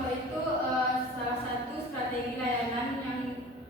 kelompok itu salah satu strategi layanan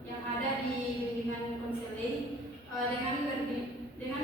yang ada di bimbingan konseling dengan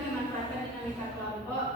memanfaatkan dinamika kelompok.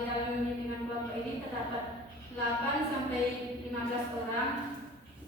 Di dalam bimbingan kelompok ini terdapat 8 sampai 15 orang,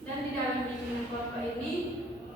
dan di dalam bimbingan kelompok ini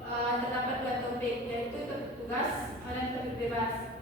terdapat 2 topik, yaitu topik tugas dan topik bebas.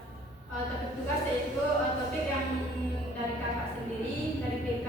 Topik tugas yaitu topik yang dari kakak sendiri, dari PK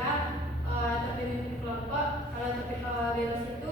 atau pemimpin kelompok. Kalau topik bebas itu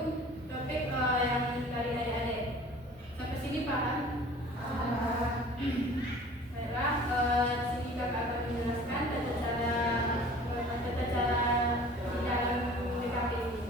topik yang dari adik-adik. Sampai sini paham? Baiklah, di sini kakak akan menjelaskan tata cara di dalam BKP ini.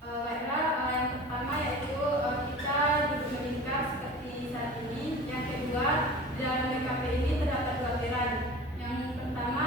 Baiklah, yang pertama yaitu kita duduk melingkar seperti saat ini. Yang kedua, di dalam BKP ini terdapat 2 peran. Yang pertama,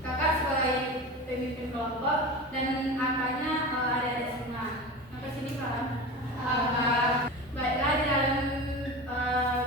kakak sebagai pemimpin kelompok dan angkanya adik-adik semua. Sampai sini paham? Baiklah, di dalam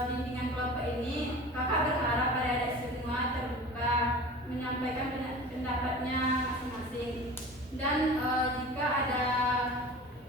bimbingan kelompok ini kakak berharap adik-adik semua terbuka menyampaikan pendapatnya masing-masing, dan jika ada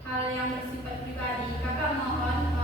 hal yang bersifat pribadi kakak mohon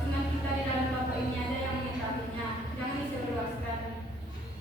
cuma kita di dalam kelompok ini ada yang mengetahuinya, jangan disebarluaskan.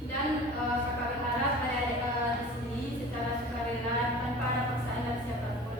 Dan kakak berharap adik-adik di sini secara sukarela tanpa ada paksaan dari siapapun.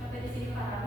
Sampai di sini paham?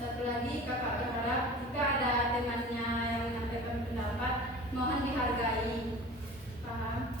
Satu lagi, kakak berharap jika ada temannya yang menyampaikan pendapat, mohon dihargai. Paham?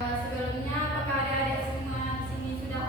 Sebelumnya, apakah adik-adik semua di sini sudah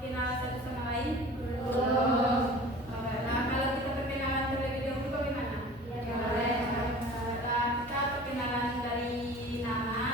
kenal satu sama lain? Belum. Nah, kalau kita perkenalan terlebih dahulu bagaimana? Ya, boleh. Kita perkenalan dari nama,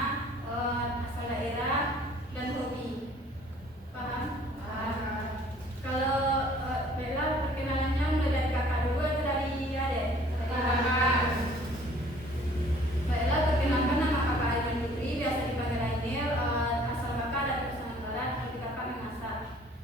asal daerah, dan hobi. Paham? Kalau Bella perkenalannya mulai dari kakak dulu atau dari adik? Kakak. Baiklah, perkenalkan nama kakak Aileen Putri, biasa dipanggil Ainil. Asal kakak dari Pasaman Barat, hobi kakak memasak.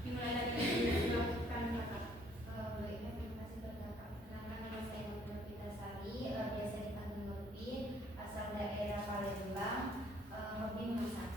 Dimulai dari silakan kakak. Baiklah, terima kasih buat kakak. Perkenalkan, nama saya Nurfita Sari, biasa dipanggil Nurfi, asal daerah Palembang, hobi memasak.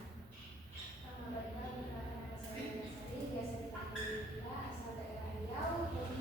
Baiklah, perkenalkan nama saya Nurfita Sari, biasa dipanggil Lila, asal daerah Riau, hobi.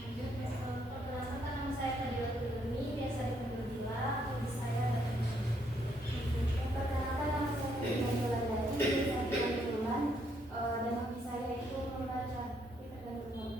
Lanjut, perkenalkan, nama saya Fadila Turuni, biasa dipanggil Dila, hobi saya adalah Perkenalkan, nama saya Fadila Yulandari, biasa dipanggil Ulan, dan hobi saya itu membaca. Tapi tergantung mood.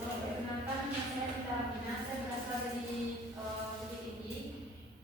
Perkenalkan, nama saya Rita Rabina, saya berasal dari Bukit Tinggi.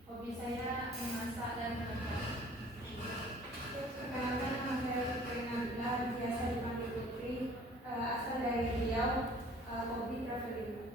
Hobi saya memasak dan mengajar. Perkenalkan, nama saya Putri Nabila, biasa dipanggil Putri, asal dari Riau, hobi traveling.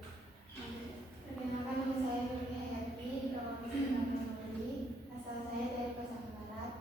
Perkenalkan, nama saya Nurfi Hayati, hobi saya memori, asal saya dari Pasaman Barat,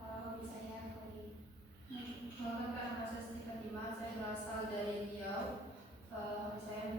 hobi saya hobi. Kakak, nama saya Siti Fatimah, saya berasal dari Riau, hobi saya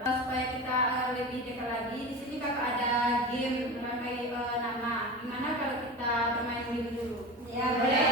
Supaya kita lebih dekat lagi, di sini kakak ada game merangkai nama. Gimana kalau kita bermain game dulu? Ya, boleh.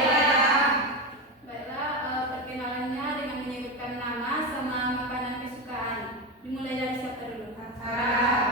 Baiklah, perkenalannya dengan menyebutkan nama sama makanan kesukaan. Dimulai dari siapa dulu? Kakak.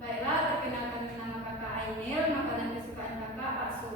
Baiklah, perkenalkan nama kakak Ainil, makanan kesukaan kakak bakso.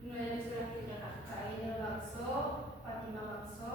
Dimulai dari sebelah kiri kakak. Kak Ainil bakso, Fatimah bakso.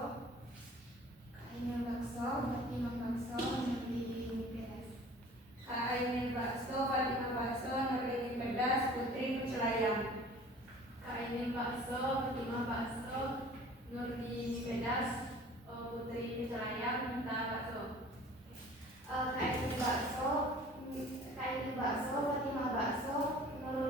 Ainil bakso, Fatimah bakso, Nurli pedas. Kak Ainil bakso, Fatimah bakso, Nurlini pedas, Putri pecel ayam. Kak Ainil bakso, Fatimah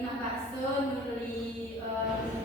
Bima Bakso, Nurli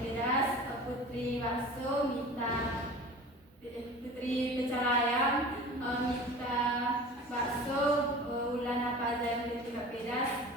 Pedas, Putri Bakso, Putri Pecalayam, Mita Bakso, Ulana Pazai Putri Pedas,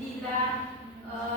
Dila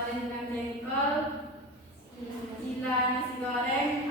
rendang jengkol, Dila nasi goreng,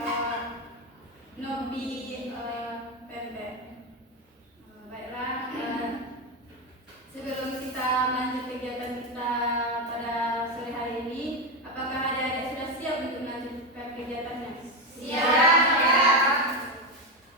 Nobi pempek. Baiklah, sebelum kita lanjut kegiatan kita pada sore hari ini, apakah adik-adik sudah siap untuk melanjutkan kegiatannya? Siap.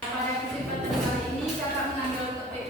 Pada kesempatan kali ini kakak mengambil topik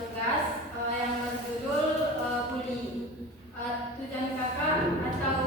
tugas yang berjudul bullying. Tujuan kakak atau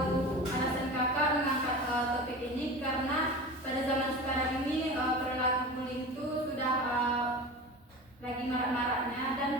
alasan kakak mengangkat topik ini karena pada zaman sekarang ini perilaku bullying itu sudah lagi marak-maraknya, dan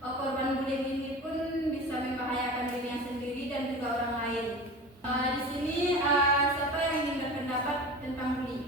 korban bullying ini pun bisa membahayakan dirinya sendiri dan juga orang lain. Di sini siapa yang ingin berpendapat tentang bullying?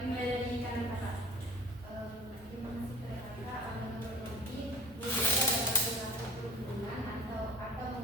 Dimulai dari kanan kakak. Terima kasih kakak. Menurut Nobi, bullying adalah perilaku perundungan atau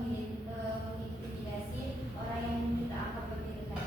mengintimidasi orang yang kita anggap lebih rendah.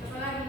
Siapa lagi?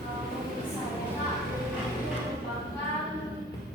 Menurut saya, Kak, bullying itu merupakan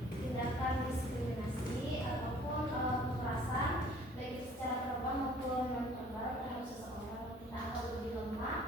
tindakan diskriminasi ataupun kekerasan baik secara verbal maupun non verbal terhadap seseorang yang kita anggap lebih lemah.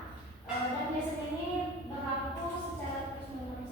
Dan biasanya ini berlaku secara terus-menerus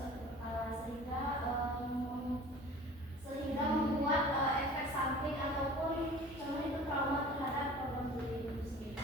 sehingga membuat efek samping ataupun contohnya itu trauma terhadap korban bullying itu sendiri.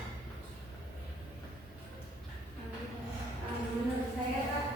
Menurut saya,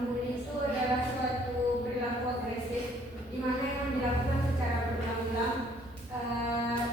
bullying itu adalah suatu perilaku agresif di mana yang dilakukan secara berulang-ulang,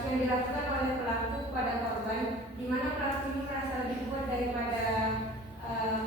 yang dilakukan oleh pelaku pada korban, di mana pelaku ini merasa lebih kuat daripada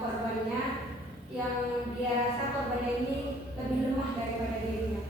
korbannya, yang dia rasa korbannya ini lebih lemah daripada dirinya.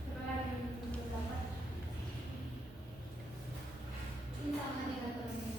Siapa lagi yang berpendapat? Ini sama dengan teman-teman.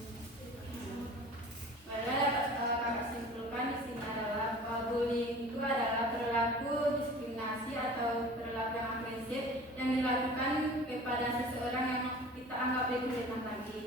Baiklah, kakak simpulkan di sini adalah bullying itu adalah perilaku diskriminasi atau perilaku yang agresif yang dilakukan kepada seseorang yang kita anggap lebih lemah lagi.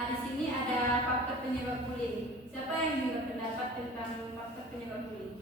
Di sini ada faktor penyebab bullying. Siapa yang ingin berpendapat tentang faktor penyebab bullying?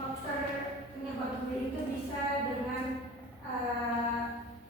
Faktor penyebab bullying itu bisa dengan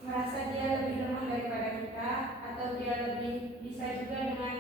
merasa dia lebih lemah daripada kita, atau dia lebih bisa juga dengan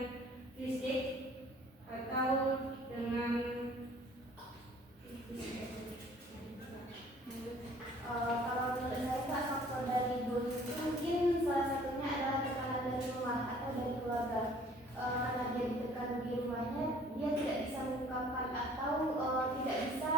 fisik atau dengan Kalau menurut saya Kak, faktor dari bullying itu mungkin salah satunya adalah tekanan dari rumah atau dari keluarga. Karena dia ditekan di rumahnya, dia tidak bisa mengungkapkan atau tidak bisa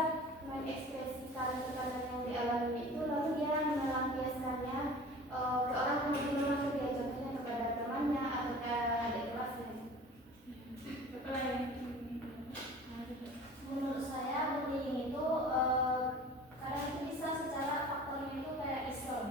mengekspresikan tekanan yang dialami itu, lalu dia melampiaskannya ke orang yang lebih lemah dari dia, contohnya kepada temannya atau ke adik kelasnya. Siapa lagi? Menurut saya bullying itu kadang itu bisa secara faktornya itu kayak iseng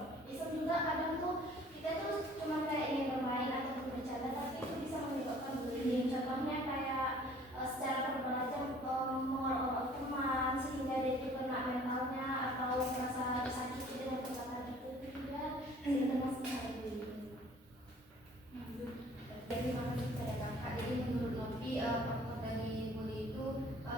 juga, kadang tuh kita tuh cuma kayak ingin bermain atau bercanda, tapi itu bisa menyebabkan bullying. Contohnya kayak secara verbal aja mengolok-olok teman sehingga dia kena mentalnya atau merasa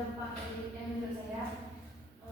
dampak negatifnya menurut saya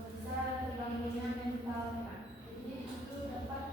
bisa terganggunya mental ya. Jadi itu dapat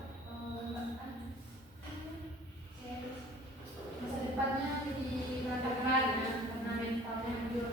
masa depannya jadi berantakan ya karena mentalnya hancur.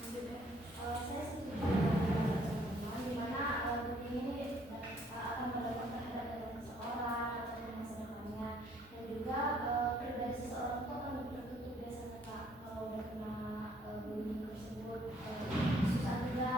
Lanjut ya. Saya setuju dengan teman-teman di mana ini akan berdampak terhadap diri seseorang atau masa depannya, dan juga pribadi seseorang itu akan tertutup biasanya Kak kalau udah kena bullying tersebut, susah juga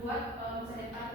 membuat masa depan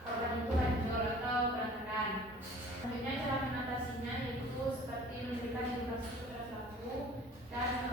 korban itu hancur atau berantakan. Selanjutnya cara mengatasinya yaitu seperti memberikan edukasi kepada pelaku dan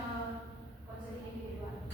konseling individual.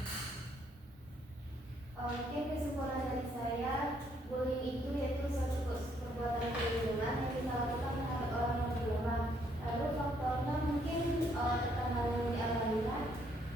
Mungkin kesimpulan dari saya, bullying itu yaitu suatu perbuatan perlindungan yang dilakukan terhadap orang yang berlemah. Lalu faktornya mungkin tekanan yang dialaminya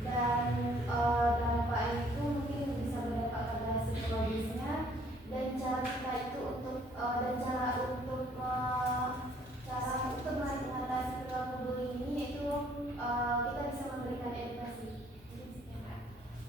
dan dampaknya itu mungkin bisa berdampak pada psikologisnya dan cara kita itu untuk cara untuk mengatasi perilaku bullying ini yaitu kita bisa memberikan edukasi.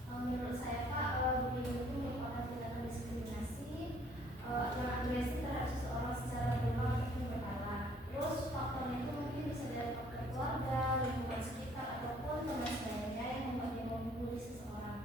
Menurut saya Pak, bullying itu merupakan tindakan diskriminasi yang agresif terhadap seseorang secara berulang ataupun berkala. Terus faktornya itu mungkin bisa dari faktor keluarga, lingkungan sekitar ataupun teman sebaya yang membuat dia membuli seseorang.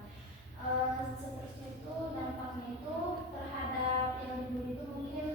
Seterusnya itu dampaknya itu terhadap yang dibully itu mungkin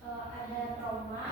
ada trauma,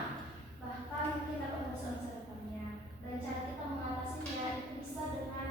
bahkan mungkin dapat merusak masa depannya. Dan cara kita mengatasinya itu bisa dengan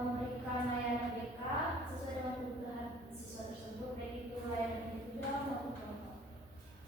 memberikan layanan BK sesuai dengan kebutuhan siswa tersebut, baik itu layanan individual maupun kelompok.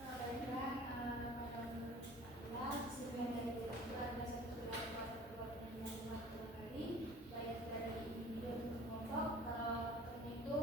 Baiklah, kalau menurut saya sebenarnya dari itu ada satu perbuatan yang dilakukan kali, baik dari individu atau kelompok. Faktornya itu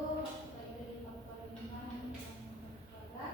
baik dari faktor lingkungan maupun keluarga.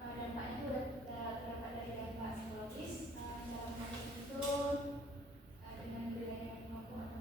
Dampaknya itu terdapat dari dampak psikologis. Dalam hal itu dengan budaya yang mampu atau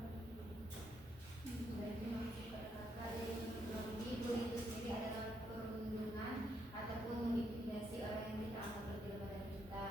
Berarti maksud kakak dari metodologi bullying itu sendiri adalah perundungan ataupun mengintimidasi orang yang kita anggap lebih lemah dari kita.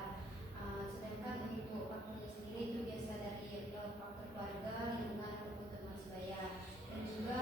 Sedangkan untuk faktornya sendiri itu biasa dari faktor keluarga, lingkungan ataupun teman sebaya. Dan juga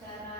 cara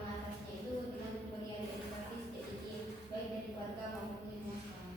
mengatasinya itu dengan pemberian edukasi sejak dini, baik dari keluarga maupun lingkungan.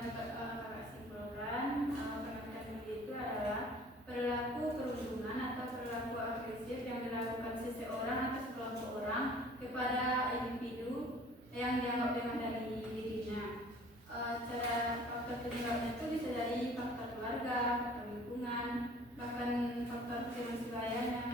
Dapat kesimpulan pengertian bullying itu adalah perilaku perundungan atau perilaku agresif yang dilakukan seseorang atau sekelompok orang kepada individu yang dianggap lemah dari dirinya. Cara faktor penyebabnya itu bisa dari faktor keluarga, faktor lingkungan, bahkan faktor teman sebayanya.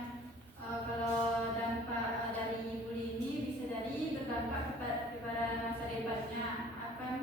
Kalau dampak dari bullying ini bisa dari berdampak kepada masa depannya akan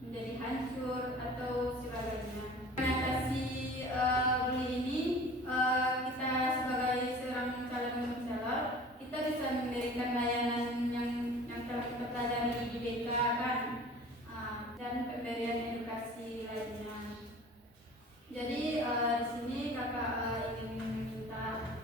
menjadi hancur atau sebagainya. Mengatasi bullying ini, kita sebagai seorang calon konselor, kita bisa memberikan layanan yang telah kita pelajari di BK kan, dan pemberian edukasi lainnya. Jadi di sini kakak ingin minta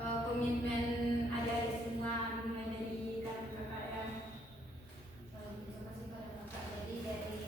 komitmen adik-adik semua mulai dari kakak ya. Terima kasih kepada kakak. Jadi dari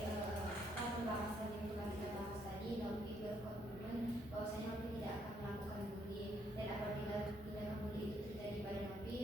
pembahasan yang telah kita bahas tadi, Novi berkomitmen bahwasanya Novi tidak akan melakukan bullying, dan apabila tindakan bullying itu terjadi pada Novi,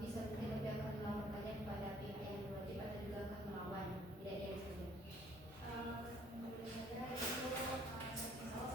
bisa mungkin Novi akan melaporkannya kepada pihak yang berwajib atau juga akan melawan, tidak dia saja.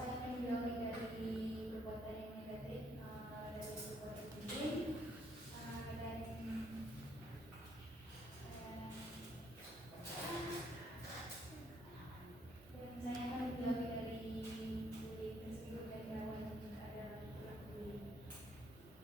saya menjauhi dari perbuatan yang negatif, dari perbuatan bullying, dan saya akan menjauhi dari bullying tersebut dan lawan yang ada pelaku bullying.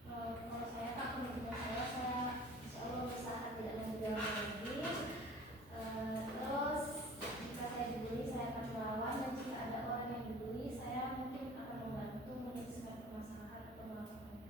Kalau saya Pak, menurut saya insya Allah berusaha tidak menjauh lagi. Terus jika saya dibully saya akan melawan, dan jika ada orang yang dibully saya mungkin akan membantu menyelesaikan permasalahan atau melakukannya.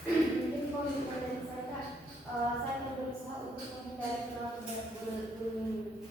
Mungkin komitmen dari saya akan berusaha untuk menghindari perilaku bullying.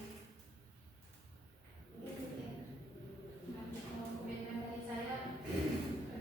Komitmen dari saya,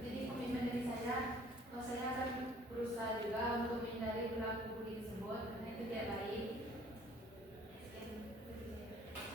jadi komitmen dari saya, saya akan berusaha juga untuk menghindari perilaku bullying tersebut karena itu tidak baik.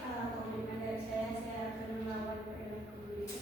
Komitmen dari saya akan melawan perilaku bullying.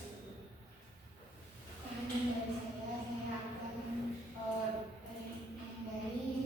Komitmen dari saya akan menghindari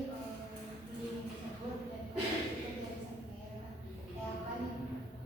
bullying tersebut, dan kalau itu terjadi sama saya akan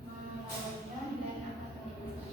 melawannya dan akan melakukan.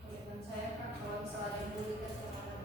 Komitmen saya Kak, kalau misalnya bully ke seorang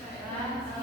Saya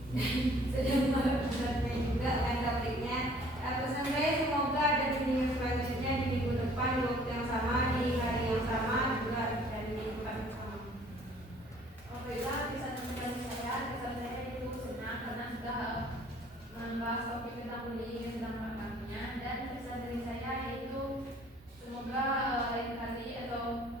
membahas topik tentang bullying tentang manfaatnya, dan pesan dari saya yaitu semoga lain kali atau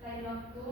lain waktu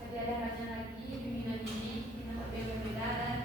kejadiannya lagi bimbingan ini dengan topik yang berbeda dan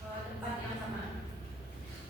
tempat yang sama.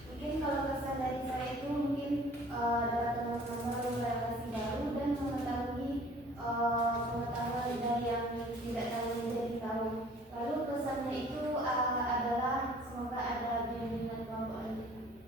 Mungkin kalau pesan dari saya itu mungkin dapat teman-teman relasi baru dan mengetahui pengetahuan dari yang tidak tahu menjadi tahu. Lalu pesannya itu adalah semoga ada bimbingan kelompok nanti.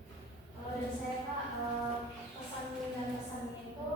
Kalau dari saya Kak, pesannya itu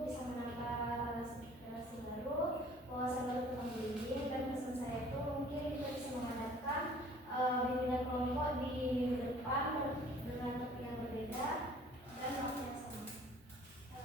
bisa menambah relasi baru, wawasan baru tentang bullying, dan pesan saya itu mungkin kita bisa mengadakan bimbingan kelompok di minggu depan dengan topik yang berbeda dan waktu yang sama.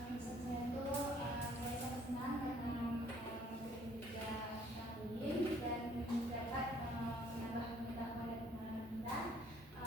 Pesan saya itu saya sangat senang karena mungkin juga tentang bullying dan dapat menambah pengetahuan dan pengalaman kita.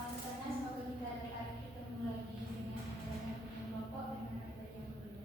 Pesannya semoga kita dapat ketemu lagi dengan kelompok dengan materi yang berbeda.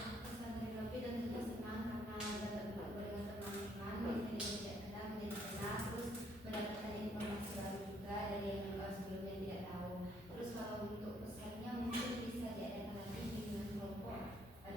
Pesan dari Novi tentunya senang karena dapat bertemu dengan teman-teman yang tidak kenal menjadi kenal, terus mendapatkan informasi baru juga dari yang sebelumnya tidak tahu. Terus kalau untuk pesannya mungkin bisa diadakan lagi dengan kelompok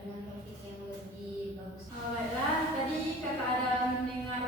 dengan topik yang lebih bagus. Baiklah, tadi kakak ada mendengar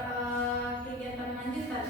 kegiatan lanjutan.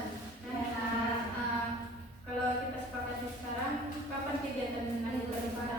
Kalau kita sepakati sekarang, kapan kegiatan lanjutan sekarang?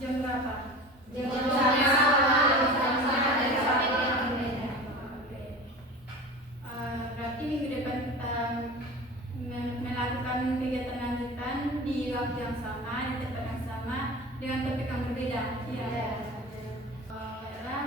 Jam berapa? Jam Berarti minggu depan kita melakukan kegiatan lanjutan di waktu yang sama, di tempat yang sama, dengan topik yang berbeda. Iya. Baiklah,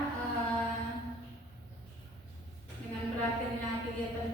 dengan berakhirnya kegiatan